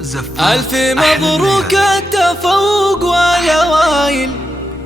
ألف مبروك التفوق والأوائل،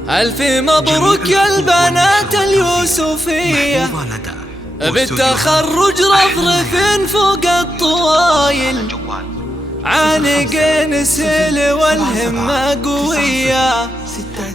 ألف مبروك يا البنات اليوسفية، بالتخرج رفرف فوق الطوايل، عانقين سيل والهمة قوية،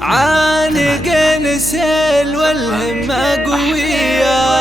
عانقين سيل والهمة قوية.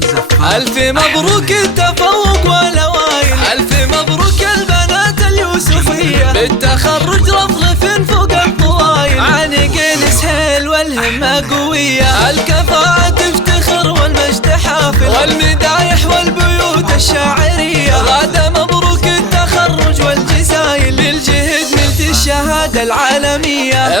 ألف مبروك التفوق والأوائل، ألف مبروك يا البنات اليوسفية، بالتخرج رفرف فوق الطوايل، عانقين سهيل والهمة قوية، الكفاءة تفتخر والمجد حافل، والمدايح والبيوت الشاعرية، غدا مبروك التخرج والجزايل، بالجهد نلت الشهادة العالمية،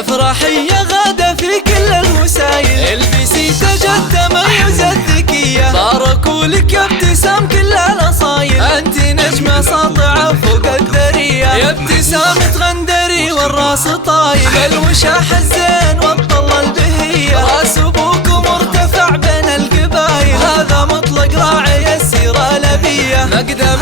افرحي يا غدا في كل الوسايل، البسي تاج التميز الذكية، باركوا لك يا ابتسام كل الاصايل، انت نجمة ساطعة فوق الدرية، يا ابتسامة غندري والراس طايل، الوشاح الزين والطلة البهية، راس ابوك مرتفع بين القبايل، هذا مطلق راعي السيرة الأبية، مقدم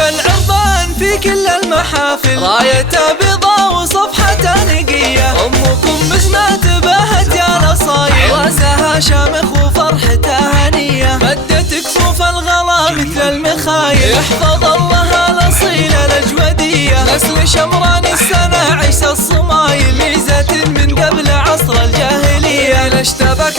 العربان في كل المحافل، رايته بيضاء وصفحته نقية، امكم مجنة بهت يا نصايل، راسها شامخ وفرحتها هنية، مدت كفوف الغلا مثل المخايل، يحفظ الله الأصيلة الأجودية، نسل شمران السنة عيش الصمايل، ميزة من قبل عصر الجاهلية، اشتبك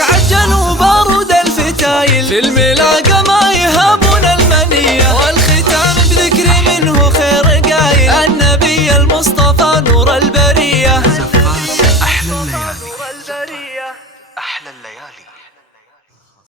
عجن وبارود الفتايل، في الملاقة ما يهاب